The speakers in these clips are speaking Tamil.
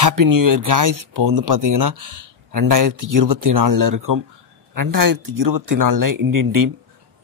Happy new year guys. இப்போ வந்து பார்த்தீங்கன்னா 2024 இருக்கும். 2024 இந்தியன் டீம்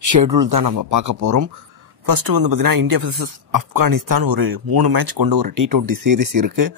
ஷெட்யூல் தான் நம்ம பார்க்க போகிறோம். ஃபர்ஸ்ட் வந்து பார்த்தீங்கன்னா இந்தியா vs ஆப்கானிஸ்தான் ஒரு 3 மேட்ச் கொண்டு ஒரு T20 சீரீஸ் இருக்குது.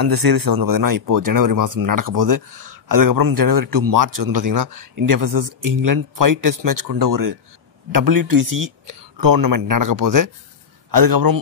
அந்த சீரீஸ் வந்து பார்த்தீங்கன்னா இப்போது ஜனவரி மாதம் நடக்க போகுது. அதுக்கப்புறம் ஜனவரி டு மார்ச் வந்து பார்த்தீங்கன்னா India vs England 5 test match கொண்ட ஒரு WTC டோர்னமெண்ட் நடக்க போகுது. அதுக்கப்புறம்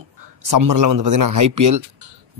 சம்மரில் வந்து பார்த்தீங்கன்னா IPL,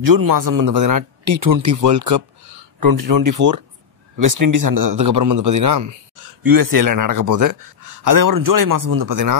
ஜூன் மாதம் வந்து பார்த்தீங்கன்னா T20 world cup 2024 west Indies and அதுக்கப்புறம் வந்து பார்த்தீங்கன்னா USA நடக்க போகுது. அதுக்கப்புறம் ஜூலை மாதம் வந்து பார்த்தீங்கன்னா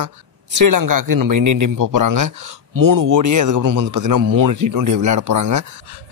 ஸ்ரீலங்காவுக்கு நம்ம இந்தியன் டீம் போக போகிறாங்க. 3 ODI அதுக்கப்புறம் வந்து பார்த்தீங்கன்னா 3 T20 விளையாட போகிறாங்க.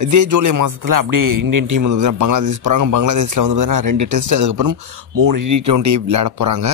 இதே ஜூலை மாதத்தில் அப்படியே இந்தியன் டீம் வந்து பார்த்தீங்கன்னா பங்களாதேஷ் போகிறாங்க. பங்களாதேஷில் வந்து பார்த்தீங்கன்னா 2 டெஸ்ட் அதுக்கப்புறம் 3 T20 விளையாட போகிறாங்க.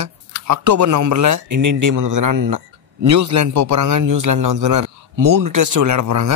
அக்டோபர் நவம்பரில் இந்தியன் டீம் வந்து பார்த்தீங்கன்னா நியூசிலாந்து போக போகிறாங்க. நியூசிலாண்டில் வந்து பார்த்தீங்கன்னா 3 டெஸ்ட் விளையாட போகிறாங்க.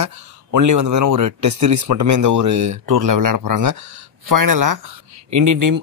ஒன்லி வந்து பார்த்தீங்கன்னா ஒரு டெஸ்ட் சீரிஸ் மட்டுமே இந்த ஒரு டூரில் விளையாட போகிறாங்க. ஃபைனலாக இந்தியன் டீம்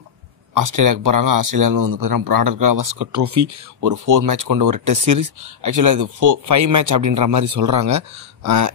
ஆஸ்திரேலியாவுக்கு போகிறாங்க. ஆஸ்திரேலியாவில் வந்து பார்த்தீங்கன்னா பிராடர் கவாஸ்கர் ட்ரோஃபி ஒரு 4 மேட்ச் கொண்ட ஒரு டெஸ்ட் சீரிஸ். ஆக்சுவலாக இது 5 மேட்ச் அப்படின்ற மாதிரி சொல்கிறாங்க.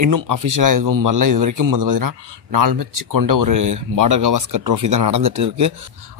இன்னும் அஃபிஷியலாக எதுவும் வரல. இது வரைக்கும் வந்து பார்த்தீங்கன்னா 4 மேட்ச் கொண்ட ஒரு பார்டர் கவாஸ்கர் ட்ரோஃபி தான் நடந்துட்டு இருக்குது.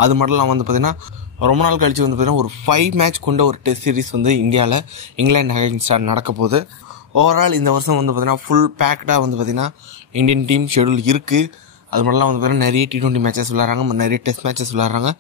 அது மட்டும் வந்து பார்த்தீங்கன்னா ரொம்ப நாள் கழிச்சு வந்து பார்த்தீங்கன்னா ஒரு 5 மேட்ச் கொண்ட ஒரு டெஸ்ட் சீரிஸ் வந்து இந்தியாவில் இங்கிலாந்து அகைன்ஸ்டாக நடக்க போகுது. ஓவரால் இந்த வருஷம் வந்து பார்த்தீங்கன்னா ஃபுல் பேக்டாக வந்து பார்த்தீங்கன்னா இந்தியன் டீம் ஷெடியூல் இருக்குது. அது மட்டும் வந்து பார்த்தீங்கன்னா நிறைய T20 மேட்சஸ் விளையாடுறாங்க, நிறைய டெஸ்ட் மேட்சஸ் விளையாடுறாங்க.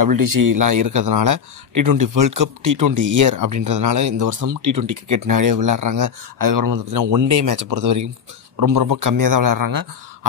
WTCலாம் இருக்கிறதுனால T20 world cup T20 year அப்படின்றதுனால இந்த வருஷம் T20 கிரிக்கெட் நிறைய விளையாடுறாங்க. அதுக்கப்புறம் வந்து பார்த்தீங்கன்னா ஒன் டே மேட்சை பொறுத்த வரைக்கும் ரொம்ப கம்மியாக தான் விளையாடுறாங்க.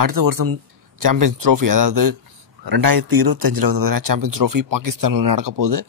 அடுத்த வருஷம் சாம்பியன்ஸ் ட்ரோஃபி, அதாவது 2025 வந்து பார்த்தீங்கன்னா சாம்பியன்ஸ் ட்ரோஃபி பாகிஸ்தானில் நடக்க போகுது.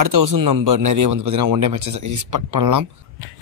அடுத்த வருஷம் நம்ம நிறைய வந்து பார்த்தீங்கன்னா ஒன் டே மேட்சஸ் எக்ஸ்பெக்ட் பண்ணலாம்.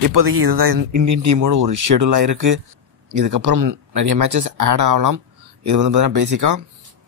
இப்போதைக்கு இதுதான் இந்தியன் டீமோட ஒரு ஷெடியூலாக இருக்குது. இதுக்கப்புறம் நிறைய மேட்சஸ் ஆட் ஆகலாம். இது வந்து பார்த்தீங்கன்னா பேசிக்காக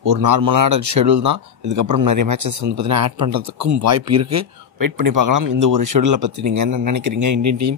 ஒரு நார்மலான ஷெடியூல் தான். இதுக்கப்புறம் நிறைய மேட்சஸ் வந்து பார்த்தீங்கன்னா ஆட் பண்ணுறதுக்கும் வாய்ப்பு இருக்குது. வெயிட் பண்ணி பார்க்கலாம். இந்த ஒரு ஷெடியூலை பற்றி நீங்கள் என்ன நினைக்கிறீங்க? இந்தியன் டீம்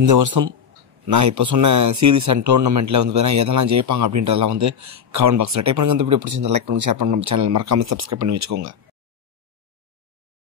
இந்த வருஷம் நான் இப்போ சொன்ன சீரீஸ் அண்ட் டோர்னமெண்ட்டில் வந்து பார்த்தீங்கன்னா எதெல்லாம் ஜெயிப்பாங்க அப்படின்றதெல்லாம் வந்து கமெண்ட் பாக்ஸில் டைப் பண்ணுங்கள். இந்த வீடியோ பிடிச்சிருந்தா லைக் பண்ணுங்கள், ஷேர் பண்ணுங்கள். நம்ம சேனல் மறக்காமல் சப்ஸ்கிரைப் பண்ணி வச்சுக்கோங்க.